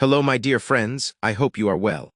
Hello, my dear friends. I hope you are well.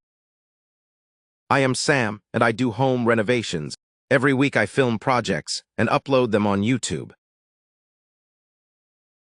I am Sam, and I do home renovations. Every week I film projects and upload them on YouTube.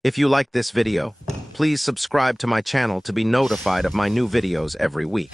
If you like this video, please subscribe to my channel to be notified of my new videos every week.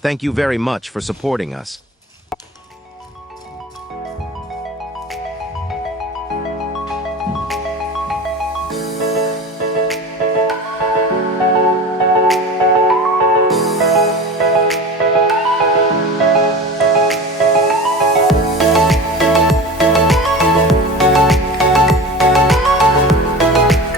Thank you very much for supporting us.